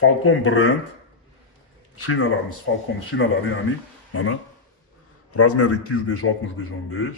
Falcon brand shinalarimiz, Falcon shinalari, ya'ni mana razmeri 205-65-15.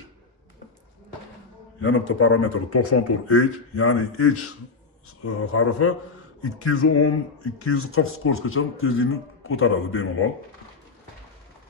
Yana bitta parametri 94H, ya'ni H harfi 210-240 skoroskgacha tezlikni ko'taradi bemalol.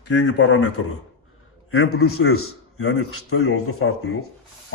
Keyingi parametri M+S, ya'ni qishda yozda farqi yo'q.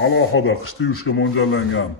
Alohida qishda yurishga mo'ljallangan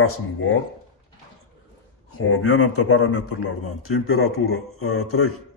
rasmi bor. Xo'p, yana bitta parametrlardan temperatura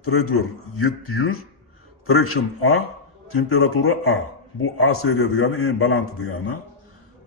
Tradwear 700, Traction A, temperatura A. Bu A seriya degani eng balandi degani.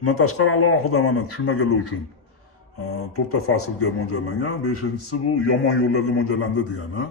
Bundan tashqari alohida mana tushunmaganlar uchun 4 ta faslga mo'ljallangan. 5-inchisi bu yomon yo'llarga mo'ljallandi degani.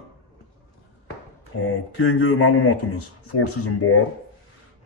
Hop, keyingi ma'lumotimiz Four Seasons bor.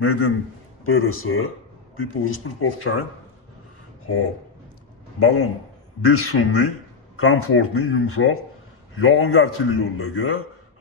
Made in PRS, People's Republic of China. Hop, balon 5 shumli, komfortli, yumshoq, yog'ingarchilik yo'llarga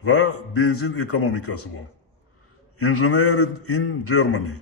va benzin ekonomikasi bor. Engineered in Germany.